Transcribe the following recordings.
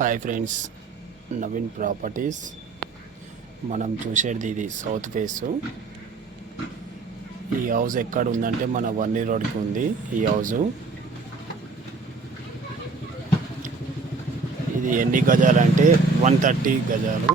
Hi friends, Naveen properties. మనం చూసేది ఇది సౌత్ ఫేసు. ఈ హౌస్ ఎక్కడ ఉందంటే మన వన్నీ రోడ్కి ఉంది ఈ హౌజు. ఇది ఎన్ని గజాలు అంటే 130 గజాలు.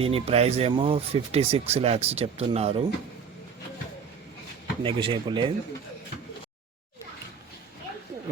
దీని ప్రైస్ ఏమో 56 lakhs చెప్తున్నారు. నెగోషియబులే.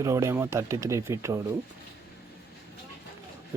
రోడ్ ఏమో 33 feet రోడ్డు.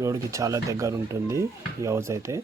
రోడ్కి చాలా దగ్గర ఉంటుంది ఈ హౌస్ అయితే.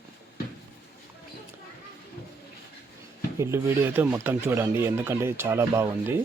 ఇల్లు వీడియో అయితే మొత్తం చూడండి, ఎందుకంటే చాలా బాగుంది.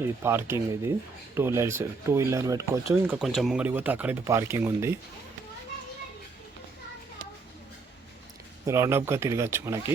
ఇది పార్కింగ్. ఇది టూ వీలర్ పెట్టుకోవచ్చు. ఇంకా కొంచెం ముంగడికి పోతే అక్కడైతే పార్కింగ్ ఉంది. రౌండప్గా తిరగచ్చు మనకి.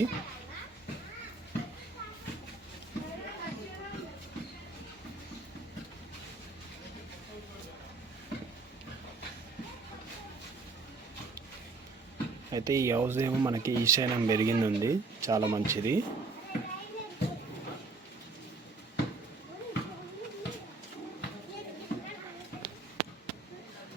అయితే ఈ హౌస్ ఏమో మనకి ఈశాన్యం పెరిగింది ఉంది, చాలా మంచిది.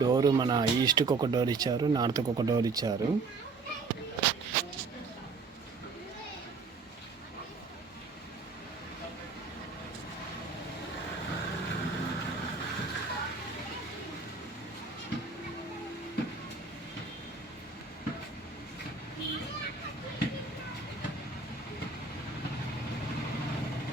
డోరు మన ఈస్ట్కి ఒక డోర్ ఇచ్చారు, నార్త్కి ఒక డోర్ ఇచ్చారు.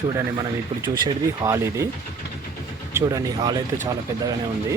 చూడండి, మనం ఇప్పుడు చూసేది హాల్. ఇది చూడండి, హాల్ అయితే చాలా పెద్దగానే ఉంది.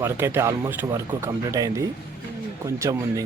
వర్క్ అయితే ఆల్మోస్ట్ వర్క్ కంప్లీట్ అయింది, కొంచెం ఉంది.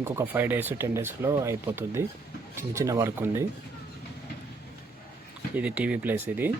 ఇంకొక 5 days 10 daysలో అయిపోతుంది. చిన్న చిన్న వర్క్ ఉంది. ఇది టీవీ ప్లేస్. ఇది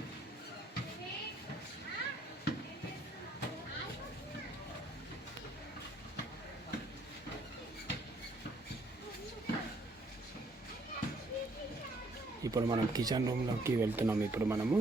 ఇప్పుడు మనం కిచెన్ రూమ్లోకి వెళ్తున్నాం. ఇప్పుడు మనము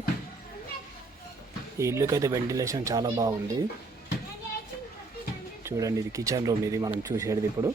ఈ ఇల్లుకైతే వెంటిలేషన్ చాలా బాగుంది. చూడండి, ఇది కిచెన్ రూమ్. ఇది మనం చూసేది ఇప్పుడు.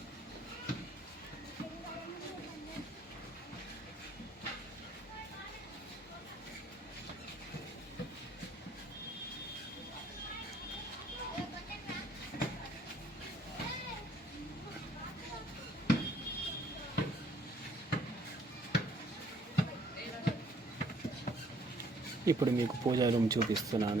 ఇప్పుడు మీకు పూజా రూమ్ చూపిస్తున్నాను.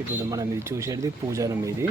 ఇప్పుడు మనం ఇది చూసేది పూజా రూమ్. ఇది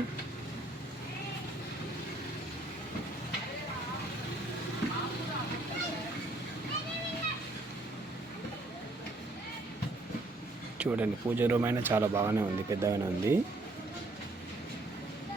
చూడండి, పూజా రూమ్ అయినా చాలా బాగానే ఉంది, పెద్దగానే ఉంది.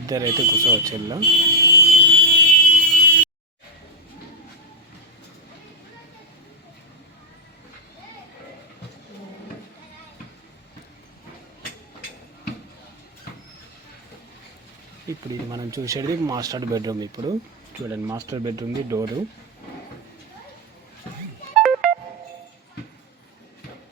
ఇద్దరైతే కూర్చోవచ్చు ఇలా. ఇప్పుడు ఇది మనం చూసేది మాస్టర్ బెడ్రూమ్. ఇప్పుడు చూడండి, మాస్టర్ బెడ్రూమ్ది డోరు.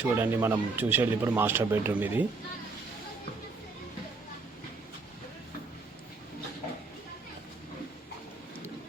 చూడండి, మనం చూసేది ఇప్పుడు మాస్టర్ బెడ్రూమ్. ఇది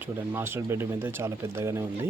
చూడండి, మాస్టర్ బెడ్రూమ్ అయితే చాలా పెద్దగానే ఉంది.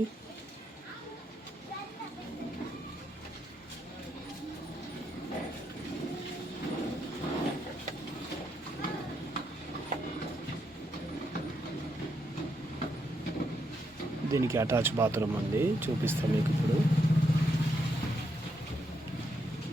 దీనికి అటాచ్ బాత్రూమ్ ఉంది, చూపిస్తాం మీకు.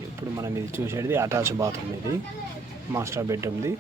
ఇప్పుడు మనం ఇది చూసేది అటాచ్ బాత్రూమ్. ఇది మాస్టర్ బెడ్రూమ్ది.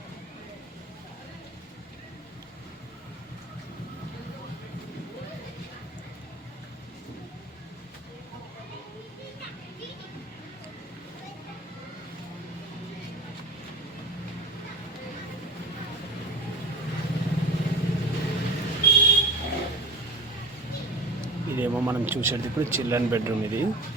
ఇదేమో మనం చూసేది ఇప్పుడు చిల్డ్రన్ బెడ్రూమ్ ఇది.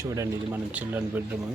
చూడండి ఇది మనం చిల్డ్రన్ బెడ్రూమ్.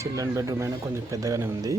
చిల్డ్రన్ బెడ్రూమ్ అయినా కొంచెం పెద్దగానే ఉంది.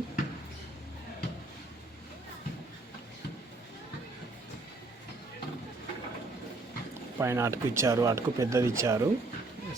పైన అటుకు ఇచ్చారు, అటుకు పెద్దది ఇచ్చారు,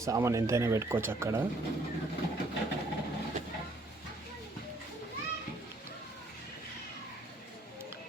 సామాన్ ఎంతైనా పెట్టుకోవచ్చు అక్కడ.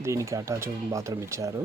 దీనికి అటాచ్ బాత్రూమ్ ఇచ్చారు.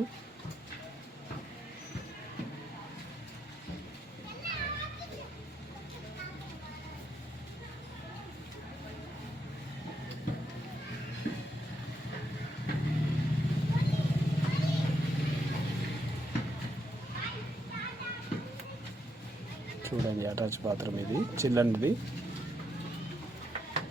చూడండి అటాచ్ బాత్రూమ్ ఇది చిల్డ్రన్ది.